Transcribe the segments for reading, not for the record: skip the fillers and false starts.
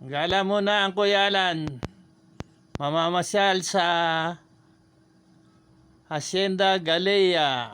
Gala muna ang Kuyalan. Mamamasyal sa Hacienda Galea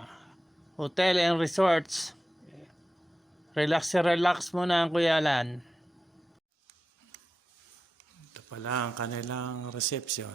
Hotel and Resorts. Relax muna ang Kuyalan. Ito pala ang kanilang reception.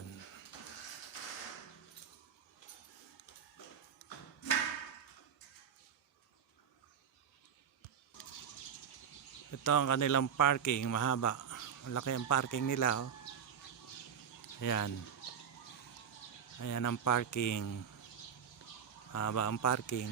Ito ang kanilang parking, mahaba. Malaki ang parking nila, oh. Ayan. Ayan ang parking. Mahaba ang parking.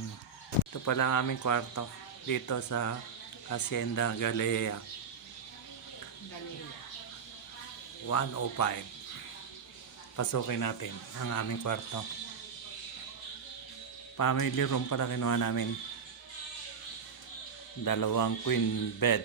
Ito pala ang aming kwarto dito sa Hacienda Galea 105. Pasukin natin ang aming kwarto. Family room pala kinuha namin. Dalawang queen bed.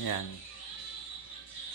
Ayan.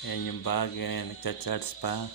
Ayan yung bag. Ayan, nagcha-charge pa.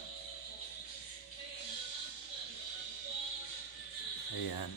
Ayan.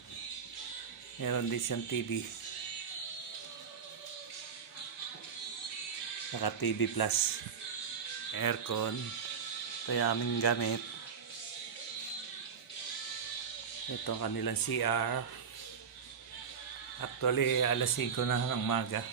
Meron din siyang TV. Saka TV plus. Aircon. Ito yung aming gamit. Ito ang kanilang CR. Actually, alas 5 na ng umaga.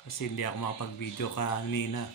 Kasi hindi ako makapag-video kanina.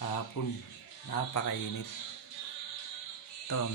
Kahapon. Napakainit. Ito,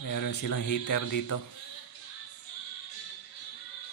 meron silang heater dito.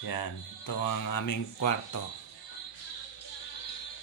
Yan. Ito ang aming kwarto.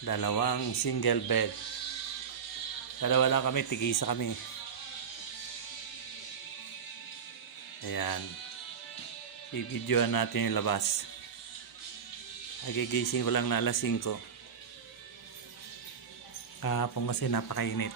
Dalawang single bed. Dalawa lang kami, tig-isa kami. Ayan. I-videoan natin yung labas. Nagigising ko lang na alas 5. Kahapon kasi napakainit.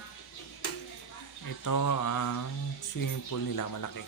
Ito ang swimming pool nila, malaki.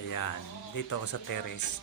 Ayan. Dito ako sa terrace.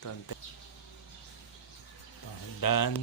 Ito ang dan.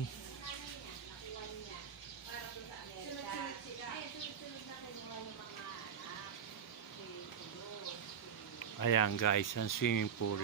Ayan guys, ang swimming pool.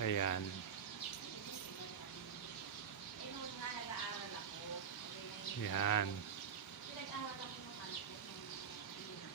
Ayan. Ayan.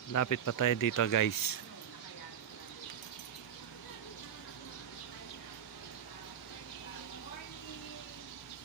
Lapit pa tayo dito guys.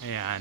Ayan.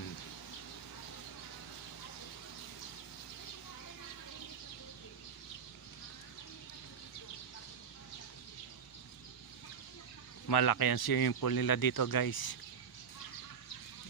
Malaki ang swimming pool nila dito guys.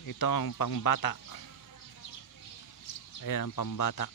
Ito ang pangbata. Ayan ang pambata.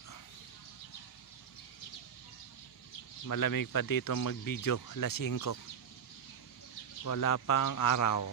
Malamig pa dito mag video alas 5. Wala pang araw.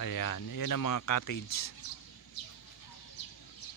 Ayan. Ayan ang mga cottage.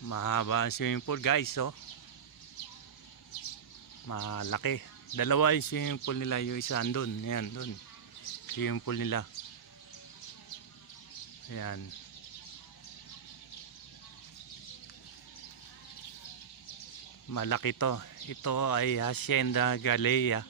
Mahaba ang swimming pool guys, oh. Malaki. Dalawa yung swimming pool nila, yung isa andun. Ayan, dun. Swimming pool nila. Ayan. Malaki to. Ito ay Hacienda Galea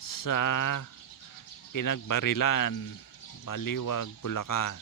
sa Pinagbarilan, Baliwag, Bulacan.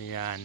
Ayan.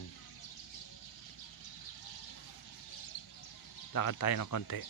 Lakad tayo ng konti.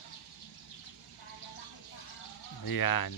Ayan.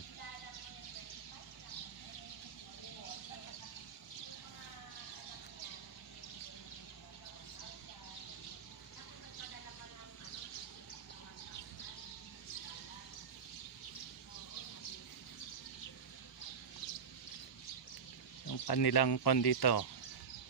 Yung kanilang dito,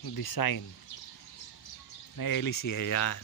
design na LC. Ayan.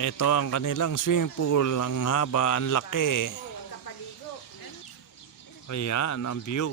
Ito ang kanilang swimming pool. Ang haba, ang laki. Ayan, ang view.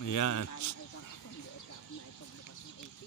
Ayan.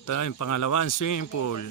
Ito yung pangalawang swimming pool.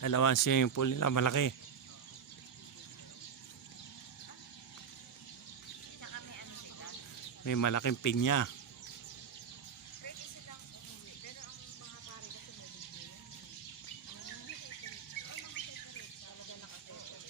Dalawang swimming pool nila, malaki. May malaking pinya.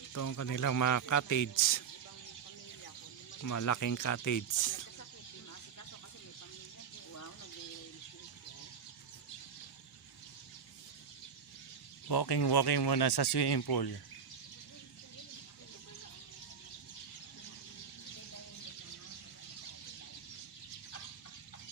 Ito ang kanilang mga cottage. Malaking cottage. Walking muna sa swimming pool.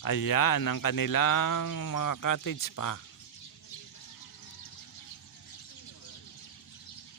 Ayan ang kanilang mga cottage pa.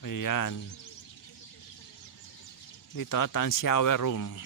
Ayan. Dito at ang shower room.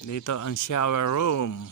Dito ang shower room.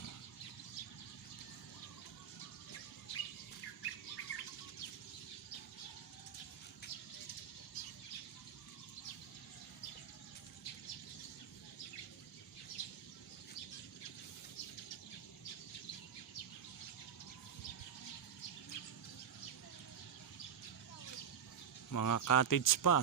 Mga cottage pa.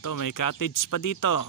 Ito, may cottage pa dito.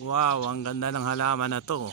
Wow, ang ganda ng halaman na to.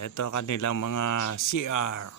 Ito kanilang mga CR.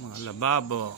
Mga lababo.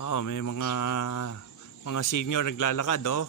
Oh, may mga senior naglalakad, oh.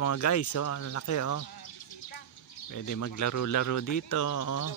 Mga guys, oh, ang laki, oh. Pwede maglaro-laro dito, oh.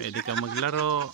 Pwede ka maglaro.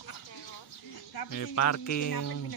May parking.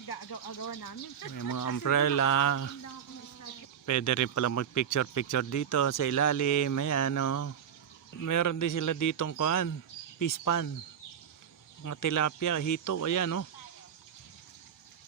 May mga umbrella. Pwede rin pala mag-picture dito sa ilalim. Ayan, oh. Meron din sila ditong kuhan, fish pan. Mga tilapia, hito, ayan, oh.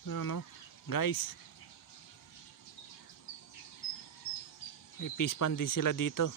Ano, guys. May fish pan din sila dito.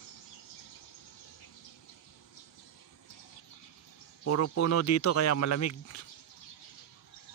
Puro puno dito kaya malamig.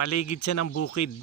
Paligid siya ng bukid.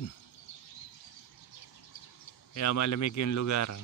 Kaya malamig yung lugar.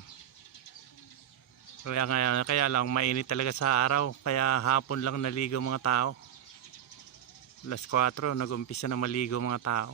Kaya lang mainit talaga sa araw. Kaya hapon lang naligo mga tao. Alas 4 nag-umpisa na maligo mga tao.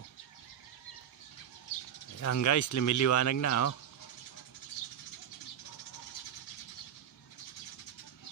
Ayan guys, lumiliwanag na, oh.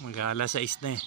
Mag-alas 6 na, eh.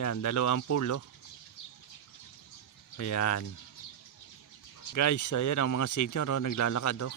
Ayan, dalawang pool, oh. Ayan. Guys, ayan ang mga senior, oh, naglalakad, oh.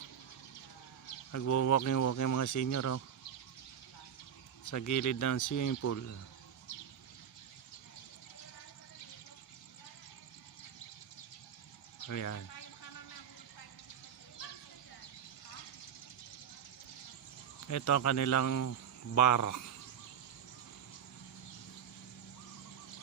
Nagwo-walking mga senior, oh. Sa gilid ng swimming pool. Ayan. Ito ang kanilang bar.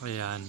Ayan.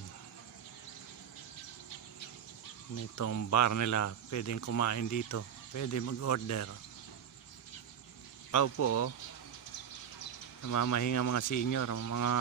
Itong bar nila. Pwedeng kumain dito. Pwede mag-order. Paupo, oh. Namamahinga mga senior. Mga